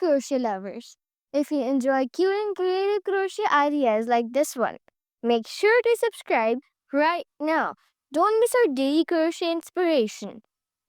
crochet lovers. If you enjoy cute and creative crochet ideas like this one, make sure to subscribe right now. Don't miss our daily crochet inspiration.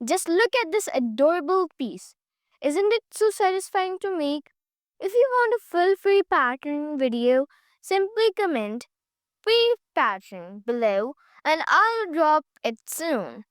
Just look at this adorable piece. Isn't it so satisfying to make? If you want a full free pattern video, simply comment free pattern below and I'll drop it soon.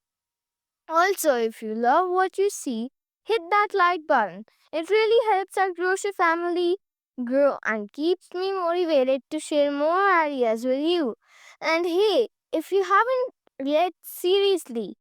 Also, if you love what you see, hit that like button. It really helps our crochet family grow and keeps me motivated to share more ideas with you. And hey, if you haven't yet, seriously,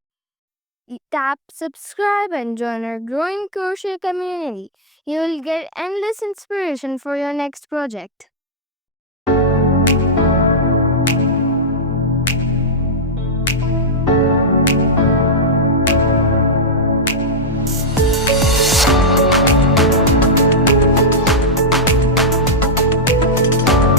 tap subscribe and join our growing crochet community. You will get endless inspiration for your next project.